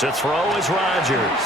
To throw is Rodgers.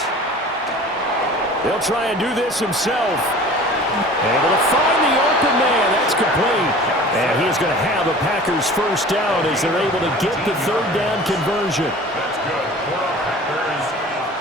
He'll try and do this himself. Able to find the open man. That's complete. And he's going to have a Packers first down as they're able to get the third down conversion. That's good for a Packers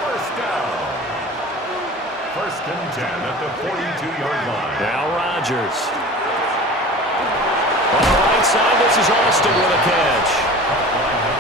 first down. First and 10 at the 42-yard line. Now Rodgers. On the right side, this is Austin with a catch.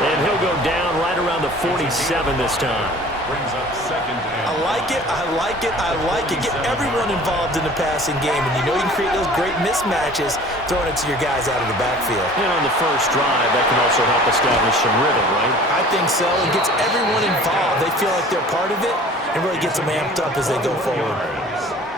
And he'll go down right around the 47 this time. Brings up second and I like it, I like it, I like it. Get everyone involved in the passing game, and you know you can create those great mismatches throwing it to your guys out of the backfield. And on the first drive, that can also help establish some rhythm, right? I think so. It gets everyone involved. They feel like they're part of it, and really gets them amped up as they go forward.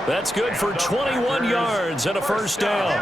That's good for 21 yards and a first down.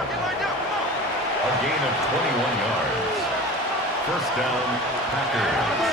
a gain of 21 yards. First down, Packers.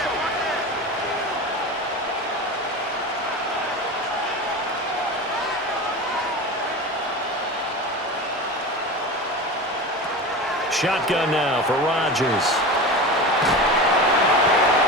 Shotgun now for Rodgers.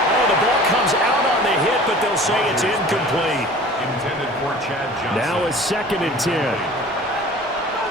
Oh, the ball comes out on the hit, but they'll say it's incomplete. Intended for Chad Johnson. Now it's 2nd and 10.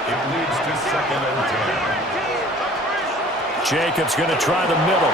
It leads to 2nd and 10. Jacobs going to try the middle.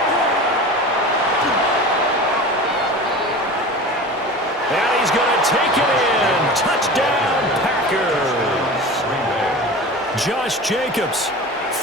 And he's going to take it in. Touchdown, Packers. Josh Jacobs,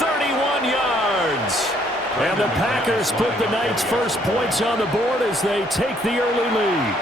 31 yards. And the Packers put the night's first points on the board as they take the early lead.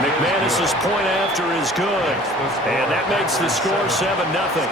McManus's point after is good. And that makes the score 7-0.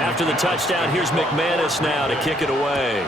After the touchdown, here's McManus now to kick it away.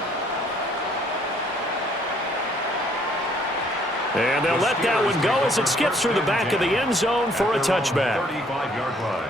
And they'll let that one go as it skips through the back of the end zone for a touchback. 35-yard line.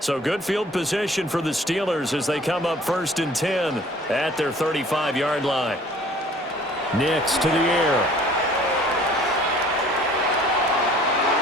So good field position for the Steelers as they come up 1st and 10 at their 35-yard line. Nix to the air.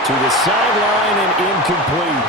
To the sideline and incomplete.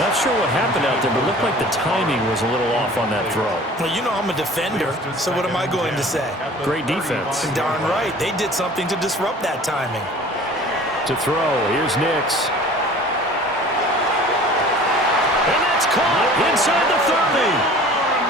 Not sure what happened out there, but it looked like the timing was a little off on that throw. Well, you know I'm a defender, so what am I going to say? Great defense. Darn right. They did something to disrupt that timing. To throw, here's Nix. And that's caught inside the 30.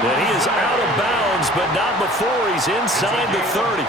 And he is out of bounds, but not before he's inside the 30.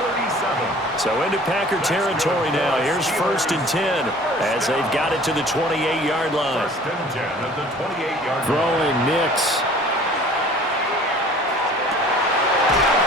So into Packer territory now. Here's 1st and 10 as they've got it to the 28-yard line. 1st and 10 at the 28-yard line. Throwing Nix.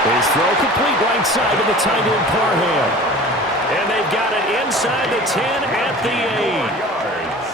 His throw complete right side to the tight end Parham. And they've got it inside the 10 at the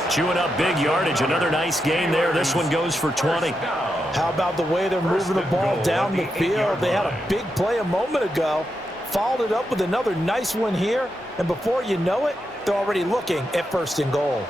8. Chewing up big yardage. Another nice gain there. This one goes for 20. How about the way they're moving the ball down the field? They had a big play a moment ago. Followed it up with another nice one here. And before you know it, they're already looking at 1st and goal.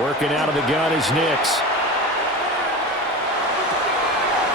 Working out of the gun is Nix.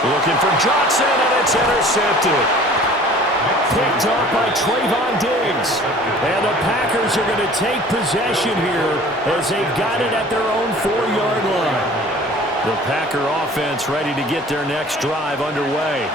Looking for Johnson, and it's intercepted. Picked up by Trayvon Diggs. And the Packers are going to take possession here as they've got it at their own 4-yard line. The Packer offense ready to get their next drive underway.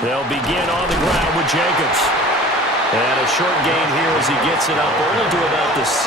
They'll begin on the ground with Jacobs. And a short gain here as he gets it up only to about the 6.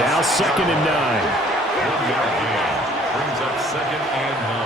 Now 2nd and 9. Brings up 2nd and 9.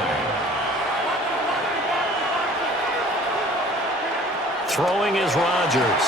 Throwing is Rodgers.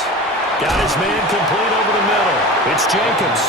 Got his man complete over the middle. It's Jacobs.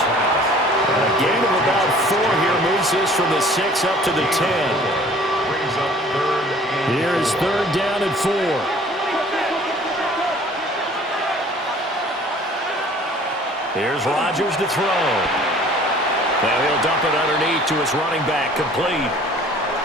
A gain of about 4 here moves this from the 6 up to the 10. Brings up 3rd and Here's 3rd down and 4. Here's Rodgers to throw. Now he'll dump it underneath to his running back, complete.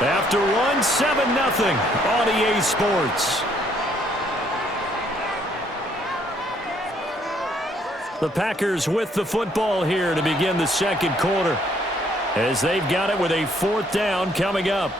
After one, 7-0 on EA Sports. The Packers with the football here to begin the 2nd quarter as they've got it with a 4th down coming up.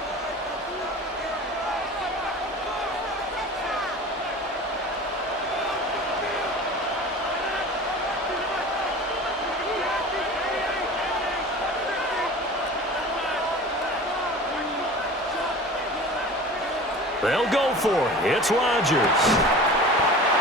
They'll go for it. It's Rodgers.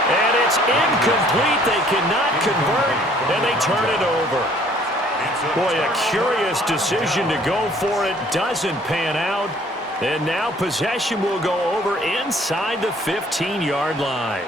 And it's incomplete. They cannot convert, and they turn it over. Boy, a curious decision to go for it. Doesn't pan out. And now possession will go over inside the 15-yard line.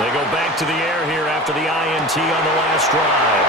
They go back to the air here after the INT on the last drive.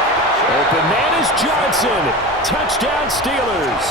Open man is Johnson. Touchdown Steelers.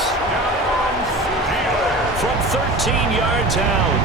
From 13 yards out.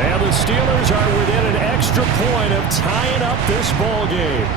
And the Steelers are within an extra point of tying up this ball game.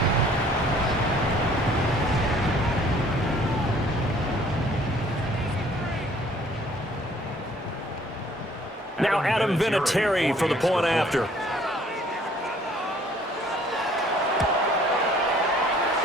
Now Adam Vinatieri for the point after.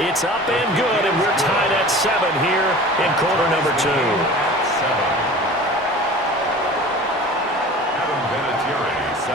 It's up and good, and we're tied at 7 here in quarter number 2.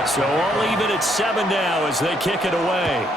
So all even at 7 now as they kick it away.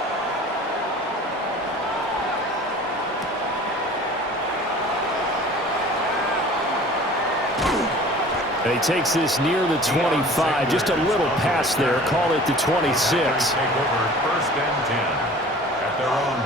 And he takes this near the 25, just a little pass there. Call it the 26.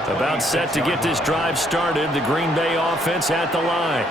About set to get this drive started. The Green Bay offense at the line.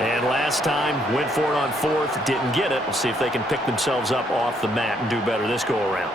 And last time, went for it on 4th, didn't get it. We'll see if they can pick themselves up off the mat and do better this go-around.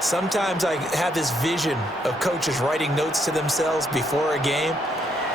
Sometimes I have this vision of coaches writing notes to themselves before a game.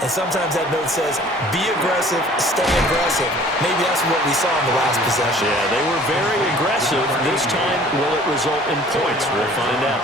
And sometimes that note says, be aggressive, stay aggressive. Maybe that's what we saw in the last possession. Yeah, they were very aggressive. This time, will it result in points? We'll find out.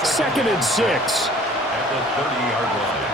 2nd and 6. At the 30-yard line.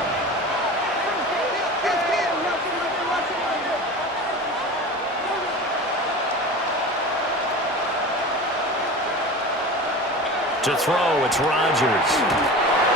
To throw, it's Rodgers.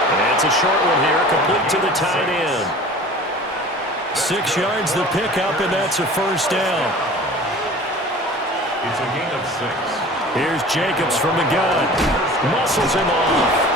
And it's a short one here, complete to the tight end. 6 yards the pickup, and that's a first down. It's a gain of 6. Here's Jacobs from the gun. Muscles him off.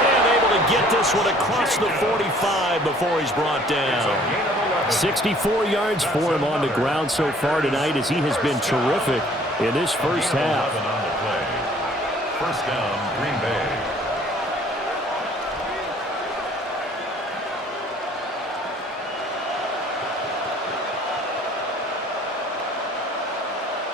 And able to get this one across the 45 before he's brought down. 64 yards for him on the ground so far tonight as he has been terrific in this first half. First down, Green Bay.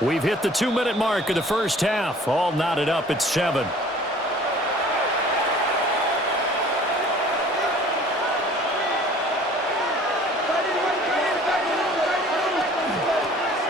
We've hit the 2-minute mark of the first half. All knotted up at 7.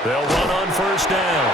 They'll run on first down.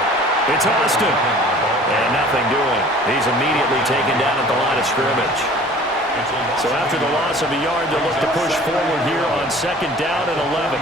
It's Austin. And nothing doing. He's immediately taken down at the line of scrimmage. So after the loss of a yard, they'll look to push forward here on 2nd down and 11.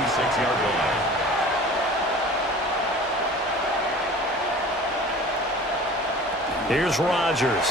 Here's Rodgers.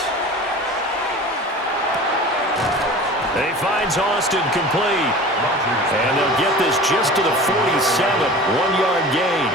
He finds Austin complete. And they'll get this just to the 47. 1-yard gain.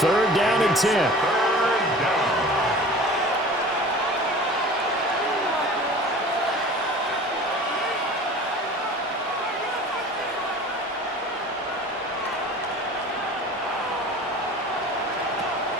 3rd down and 10.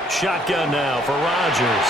Shotgun now for Rodgers.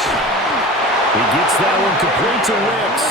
He gets that one complete to Wicks.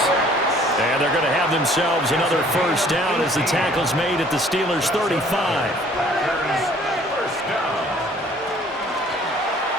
And they're going to have themselves another first down as the tackle's made at the Steelers' 35.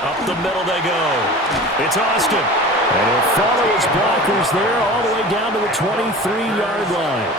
Up the middle they go. It's Austin. And he'll follow his blockers there all the way down to the 23-yard line.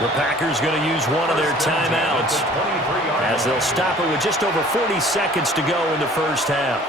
The Packers going to use one of their timeouts as they'll stop it with just over 40 seconds to go in the first half.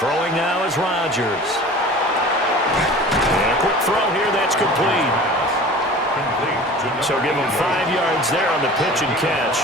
Throwing now is Rodgers. And a quick throw here, that's complete. So give him 5 yards there on the pitch and catch.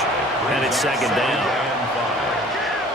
And it's 2nd down.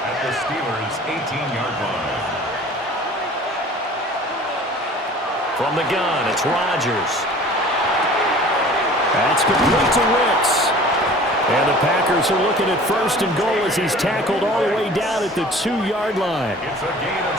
At the Steelers' 18-yard line. From the gun, it's Rodgers. That's complete to Wicks. And the Packers are looking at first and goal as he's tackled all the way down at the 2-yard line.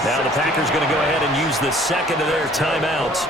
Now the Packers going to go ahead and use the second of their timeouts,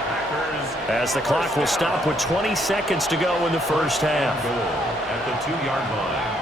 as the clock will stop with 20 seconds to go in the first half. At the 2-yard line.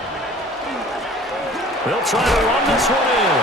They'll try to run this one in.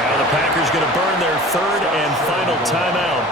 Now the Packers going to burn their third and final timeout.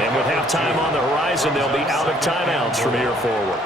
And with halftime on the horizon, they'll be out of timeouts from here forward.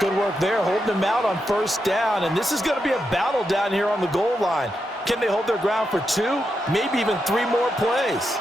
Good work there, holding them out on first down. And this is going to be a battle down here on the goal line. Can they hold their ground for 2, maybe even 3 more plays?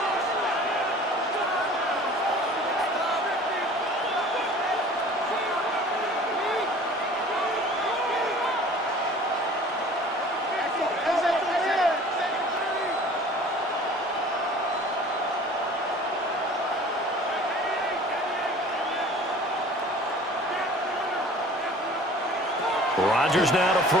Rodgers now to throw.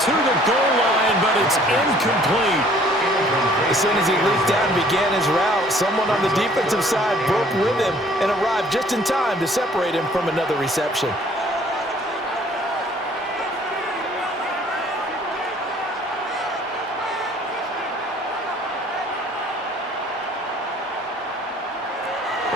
To the goal line, but it's incomplete. As soon as he leaped out and began his route, someone on the defensive side broke with him and arrived just in time to separate him from another reception.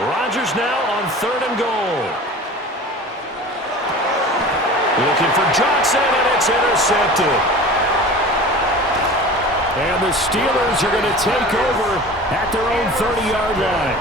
Rodgers now on third and goal. Looking for Johnson, and it's intercepted. And the Steelers are going to take over at their own 30-yard line.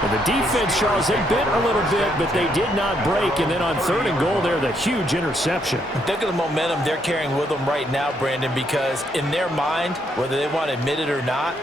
And the defense, Charles, they bit a little bit, but they did not break. And then on third and goal there, the huge interception. Think of the momentum they're carrying with them right now, Brandon, because in their mind, whether they want to admit it or not,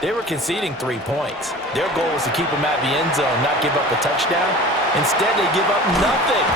they were conceding 3 points. Their goal was to keep them at the end zone, not give up a touchdown. Instead, they give up nothing.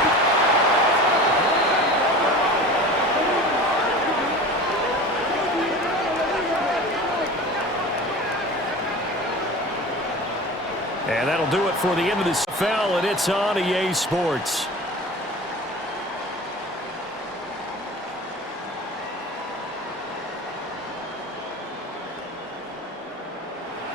And that'll do it for the end of this NFL, and it's on EA Sports.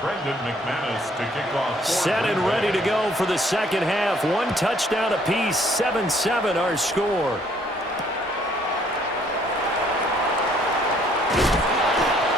Brendan McManus to kick off. Set and ready to go for the second half. 1 touchdown apiece, 7-7 our score.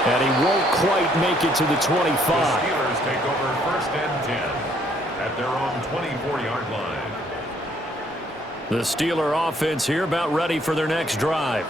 And he won't quite make it to the 25. The Steelers take over first and 10 at their own 24-yard line. The Steeler offense here about ready for their next drive.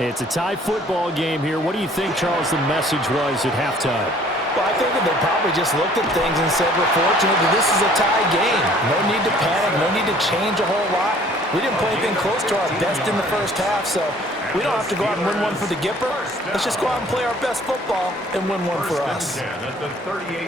It's a tie football game here. What do you think, Charles, the message was at halftime? Well, I think that they probably just looked at things and said, we're fortunate that this is a tie game. No need to panic, no need to change a whole lot. We didn't play anything close to our best in the first half, so we don't have to go out and win one for the Gipper. Let's just go out and play our best football and win one for us.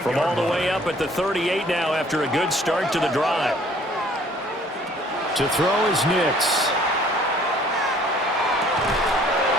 From all the way up at the 38 now after a good start to the drive. To throw is Nix.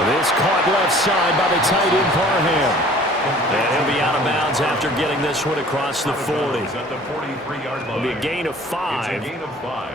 This caught left side by the tight end Parham. And he'll be out of bounds after getting this one across the 40. It'll be a gain of 5.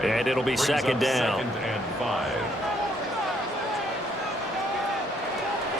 And it'll be second down.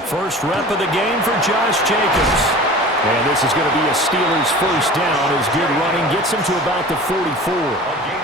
First rep of the game for Josh Jacobs. And this is going to be a Steelers first down as good running gets him to about the 44.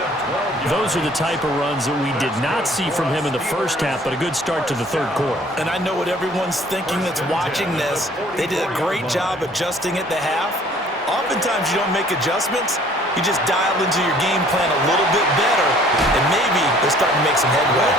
Those are the type of runs that we did not see from him in the first half, but a good start to the third quarter. And I know what everyone's thinking that's watching this. They did a great job adjusting at the half. Oftentimes you don't make adjustments. You just dial into your game plan a little bit better, and maybe they're starting to make some headway.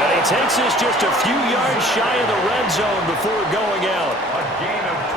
And he takes this just a few yards shy of the red zone before going out.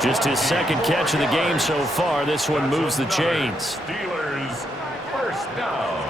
Just his second catch of the game so far. This one moves the chains. Steelers first down.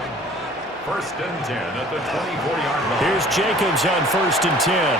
First and 10 at the 24-yard line. Here's Jacobs on first and 10. And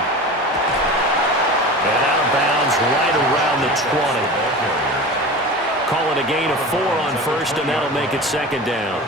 out of bounds right around the 20. Call it a gain of 4 on first, and that'll make it second down.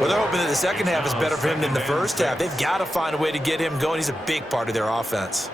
Well, they're hoping that the second half is better for him than the first half. They've got to find a way to get him going. He's a big part of their offense.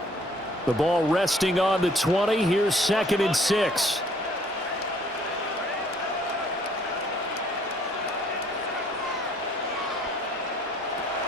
The ball resting on the 20. Here's second and 6.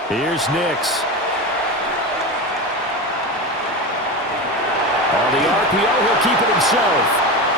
Here's Nix. On the RPO, he'll keep it himself.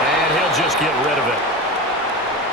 And he'll just get rid of it.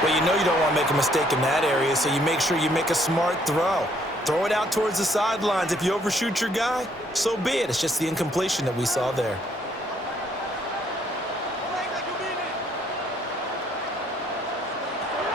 Well, you know you don't want to make a mistake in that area, so you make sure you make a smart throw. Throw it out towards the sidelines. If you overshoot your guy, so be it. It's just the incompletion that we saw there.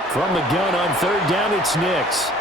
From the gun on third down, it's Nix.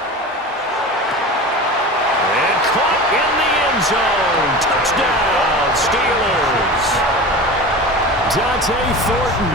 And caught in the end zone. Touchdown, Steelers. Dante Thornton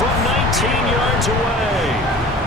from 19 yards away.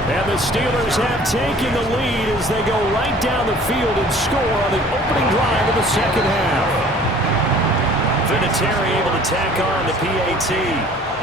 And the Steelers have taken the lead as they go right down the field and score on the opening drive of the second half. Vinatieri able to tack on the PAT.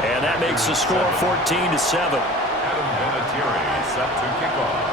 And that makes the score 14-7. Vinatieri set to kick off.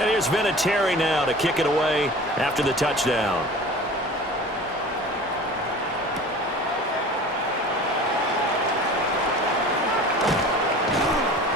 And here's Vinatieri now to kick it away after the touchdown.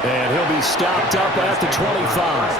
And he'll be stopped up at the 25.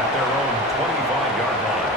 At their own 25-yard line.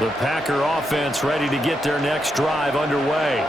The Packer offense ready to get their next drive underway.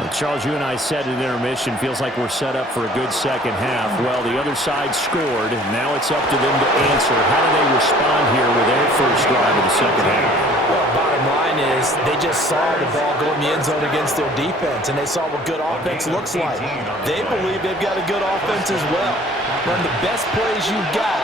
Well, Charles, you and I said at intermission, feels like we're set up for a good second half. Well, the other side scored. Now it's up to them to answer. How do they respond here with their first drive of the second half? Well, bottom line is they just saw the ball go in the end zone against their defense, and they saw what good offense looks like. They believe they've got a good offense as well. Run the best plays you've got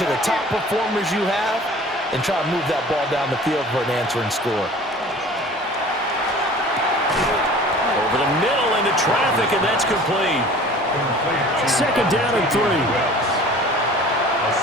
to the top performers you have and try to move that ball down the field for an answering score. Over the middle into traffic, and that's complete. Second down and 3. A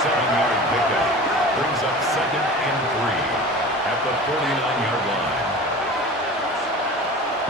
7-yard pickup brings up second and 3 at the 49-yard line.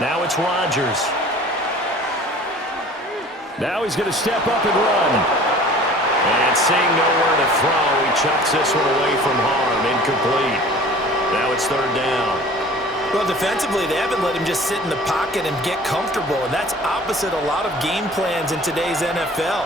Now it's Rodgers. Now he's going to step up and run. And seeing nowhere to throw, he chucks this one away from harm. Incomplete. Now it's third down. Well, defensively, they haven't let him just sit in the pocket and get comfortable, and that's opposite a lot of game plans in today's NFL.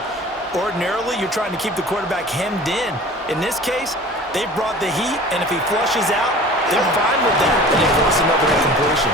Ordinarily, you're trying to keep the quarterback hemmed in. In this case, they've brought the heat, and if he flushes out, they're fine with that, and they force another incompletion.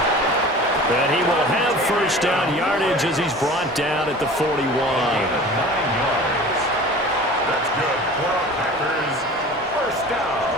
And he will have first down yardage as he's brought down at the 41. 9 yards. That's good for our Packers. First down.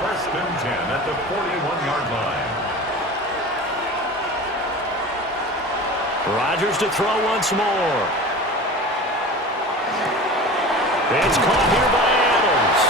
First and 10 at the 41-yard line. Rodgers to throw once more. It's caught here by Adams.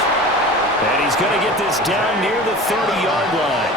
And he's going to get this down near the 30-yard line.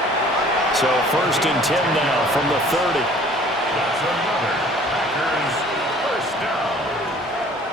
So first and 10 now from the 30. That's another Packers first down.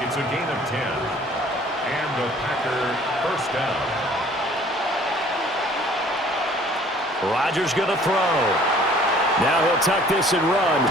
It's a gain of 10. And the Packer first down. Rodgers going to throw. Now he'll tuck this and run.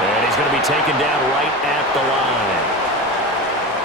And he's going to be taken down right at the line.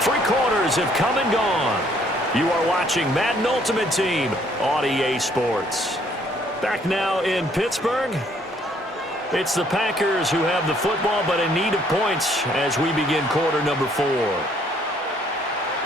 3 quarters have come and gone. You are watching Madden Ultimate Team on EA Sports. Back now in Pittsburgh. It's the Packers who have the football but in need of points as we begin quarter number 4.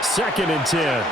Second and 10.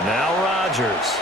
Now Rodgers.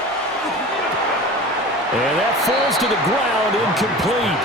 And that falls to the ground, incomplete.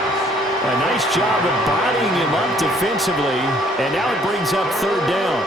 A nice job of bodying him up defensively, and now it brings up third down.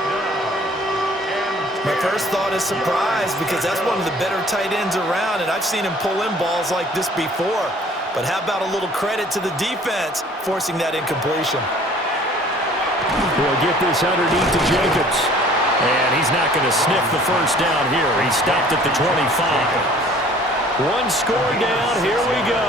My first thought is surprise because that's one of the better tight ends around, and I've seen him pull in balls like this before. But how about a little credit to the defense forcing that incompletion? We'll get this underneath to Jacobs. And he's not going to sniff the first down here. He stopped at the 25. 1 score down. Here we go.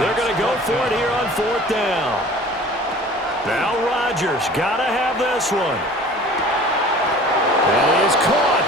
They're going to go for it here on 4th down. Now Rodgers got to have this one. And it is caught.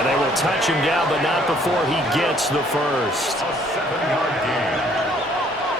And they will touch him down, but not before he gets the first. A 7-yard gain.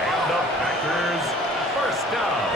And the Packers first down.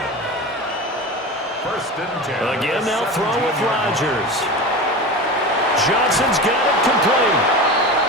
First and 10. Again, they'll throw with Rodgers. Johnson's got it complete.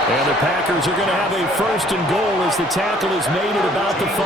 And the Packers are going to have a first and goal as the tackle is made at about the 5.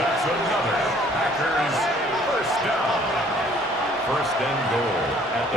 That's another Packers first down. First and goal.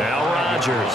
Now Rodgers.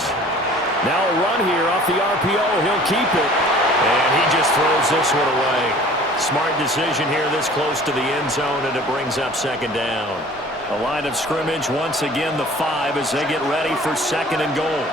Now a run here off the RPO. He'll keep it. And he just throws this one away. Smart decision here this close to the end zone, and it brings up second down. A line of scrimmage, once again the 5 as they get ready for second and goal.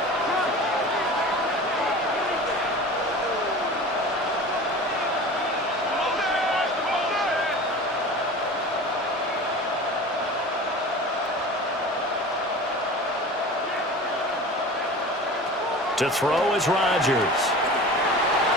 To throw is Rodgers.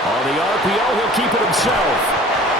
On the RPO, he'll keep it himself.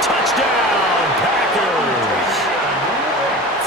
Touchdown, Packers!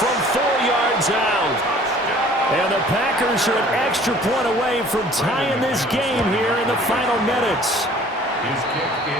From 4 yards out. And the Packers are an extra point away from tying this game here in the final minutes.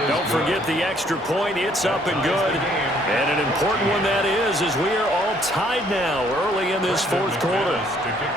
Don't forget the extra point. It's up and good. And an important one that is, as we are all tied now early in this fourth quarter.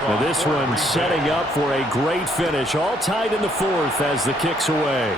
Now this one setting up for a great finish. All tied in the fourth as the kick's away.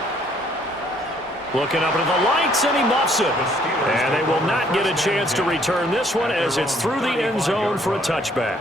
Looking up into the lights, and he muffs it. And they will not get a chance to return this one as it's through the end zone for a touchback.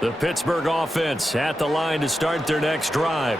The Pittsburgh offense at the line to start their next drive.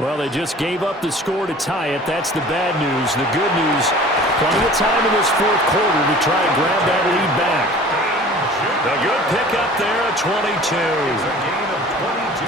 Well, they just gave up the score to tie it. That's the bad news. The good news, plenty of time in this fourth quarter to try and grab that lead back. A good pickup there at 22.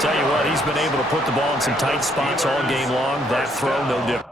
Tell you what, he's been able to put the ball in some tight spots all game long. That throw, no different.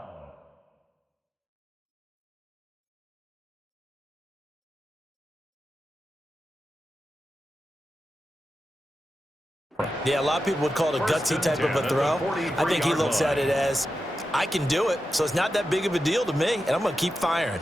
Yeah, a lot of people would call it a gutsy type of a throw. I think he looks at it as, I can do it, so it's not that big of a deal to me, and I'm going to keep firing.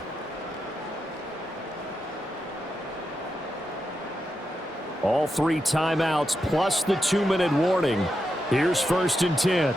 All 3 timeouts plus the 2-minute warning. Here's 1st and 10.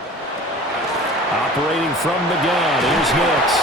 Operating from the gun. Here's Hicks.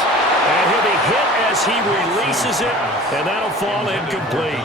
And he'll be hit as he releases it, and that'll fall incomplete.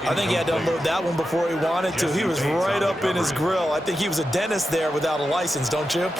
I think he had to unload that one before he wanted to. He was right up in his grill. I think he was a dentist there without a license, don't you?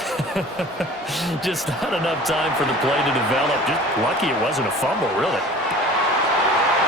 Just not enough time for the play to develop. Just lucky it wasn't a fumble, really.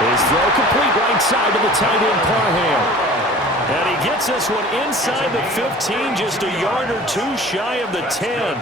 His throw complete right side to the tight end Parham. And he gets this one inside the 15, just a yard or 2 shy of the 10.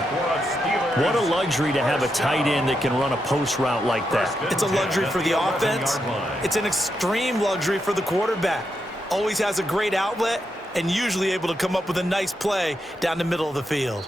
What a luxury to have a tight end that can run a post route like that. It's a luxury for the offense. It's an extreme luxury for the quarterback. Always has a great outlet and usually able to come up with a nice play down the middle of the field.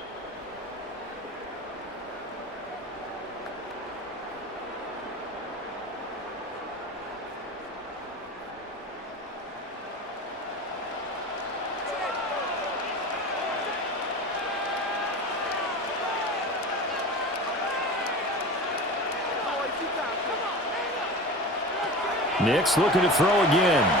Nix looking to throw again.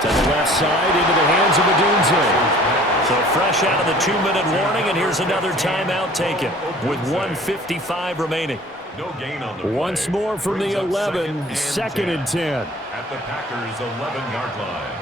To the left side into the hands of Odunze. So fresh out of the 2-minute warning, and here's another timeout taken with 1:55 remaining. No gain on the play. Once more from the 11, 2nd and 10. At the Packers' 11-yard line.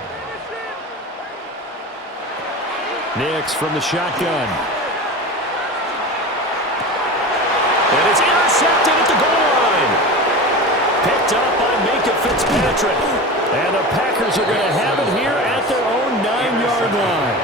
Nix from the shotgun. And it's intercepted at the goal line. Picked up by Minka Fitzpatrick. And the Packers are going to have it here at their own 9-yard line.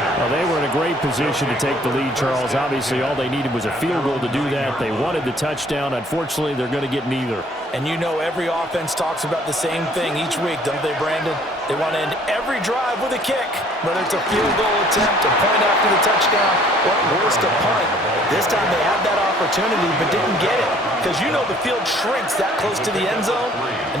Well, they were in a great position to take the lead, Charles. Obviously, all they needed was a field goal to do that. They wanted the touchdown. Unfortunately, they're going to get neither. And you know every offense talks about the same thing each week, don't they, Brandon? They want to end every drive with a kick, whether it's a field goal attempt, a point after the touchdown, or worse, a punt. This time they had that opportunity but didn't get it because you know the field shrinks that close to the end zone, and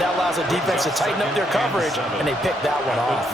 that allows the defense to tighten up their coverage, and they pick that one off.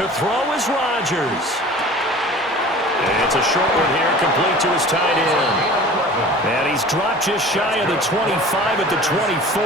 To throw is Rodgers. And it's a short one here, complete to his tight end. And he's dropped just shy of the 25 at the 24.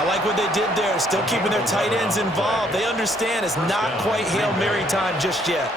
I like what they did there, still keeping their tight ends involved. They understand it's not quite Hail Mary time just yet.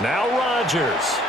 Now Rodgers.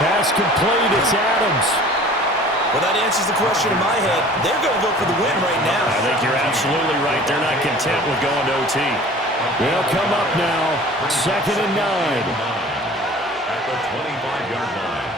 Pass complete, it's Adams. Well, that answers the question in my head. They're going to go for the win right now. I think you're absolutely right. They're not content with going to OT. They'll come up now, 2nd and 9. At the 25-yard line.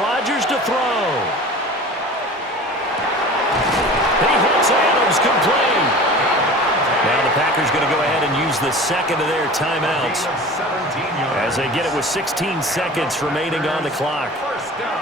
Rodgers to throw. He hits Adams complete. Now the Packers going to go ahead and use the second of their timeouts as they get it with 16 seconds remaining on the clock.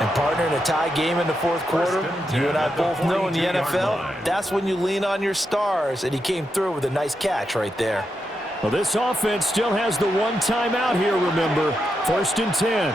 And partner, in a tie game in the fourth quarter, you and I both know in the NFL, that's when you lean on your stars, and he came through with a nice catch right there. Well, this offense still has the one timeout here, remember. 1st and 10.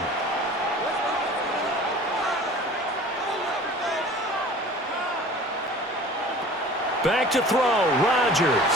Back to throw, Rodgers.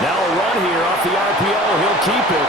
Now a run here off the RPO. He'll keep it.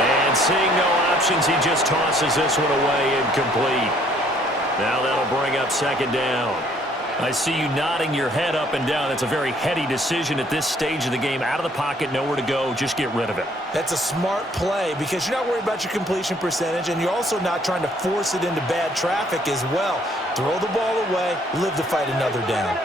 And seeing no options, he just tosses this one away, incomplete. Now that'll bring up 2nd down. I see you nodding your head up and down. That's a very heady decision at this stage of the game. Out of the pocket, nowhere to go. Just get rid of it. That's a smart play because you're not worried about your completion percentage, and you're also not trying to force it into bad traffic as well. Throw the ball away, live to fight another down.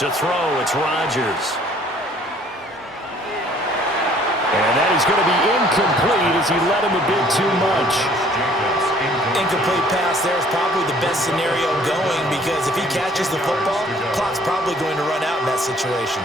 To throw, it's Rodgers. And that is going to be incomplete as he let him a bit too much. Incomplete pass there is probably the best scenario going because if he catches the football, clock's probably going to run out in that situation.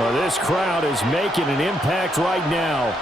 Well, this crowd is making an impact right now.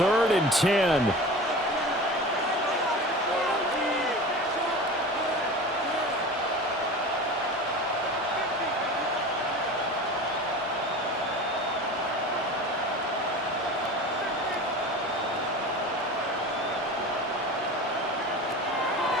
3rd and 10.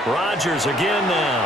Rodgers again now.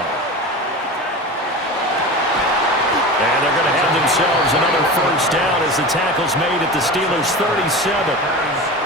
And they're going to have themselves another 1st down as the tackle's made at the Steelers' 37.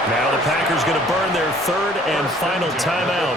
Now the Packers going to burn their 3rd and final timeout.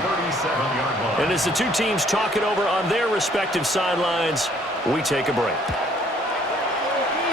And as the two teams talk it over on their respective sidelines, we take a break.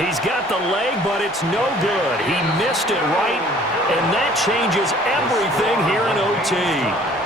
He's got the leg, but it's no good. He missed it right, and that changes everything here in OT.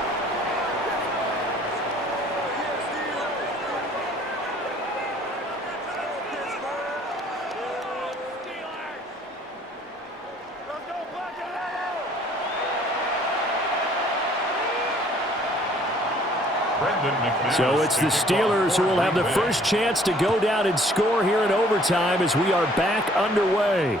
So it's the Steelers who will have the first chance to go down and score here in overtime as we are back underway.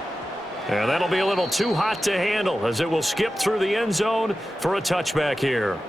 And that'll be a little too hot to handle as it will skip through the end zone for a touchback here.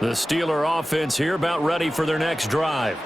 The Steeler offense here about ready for their next drive.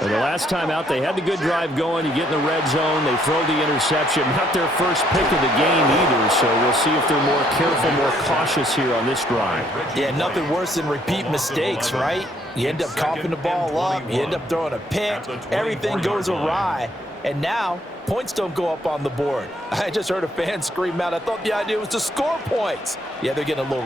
Well, the last time out, they had the good drive going. You get in the red zone, they throw the interception. Not their first pick of the game either, so we'll see if they're more careful, more cautious here on this drive. Yeah, nothing worse than repeat mistakes, right? You end up coughing the ball up, you end up throwing a pick, everything goes awry, and now points don't go up on the board. I just heard a fan scream out, I thought the idea was to score points. Yeah, they're getting a little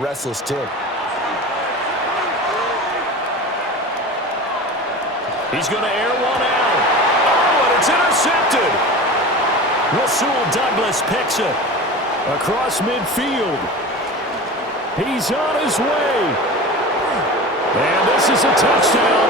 restless too. He's going to air one out. Oh, and it's intercepted. Rasul Douglas picks it across midfield. He's on his way. And this is a touchdown.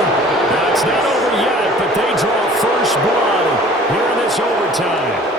That's not over yet, but they draw first blood here in this overtime.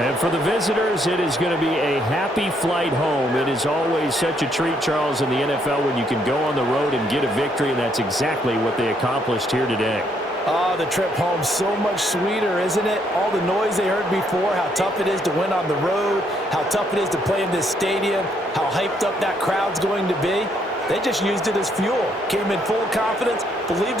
And for the visitors, it is going to be a happy flight home. It is always such a treat, Charles, in the NFL when you can go on the road and get a victory, and that's exactly what they accomplished here today. Oh, the trip home so much sweeter, isn't it? All the noise they heard before, how tough it is to win on the road, how tough it is to play in this stadium, how hyped up that crowd's going to be. They just used it as fuel, came in full confidence, believed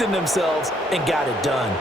in themselves, and got it done.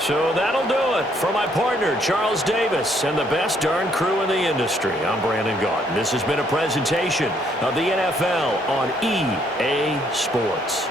So that'll do it for my partner, Charles Davis, and the best darn crew in the industry. I'm Brandon Gaudin. This has been a presentation of the NFL on EA Sports.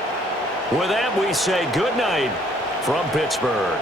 With that, we say good night from Pittsburgh.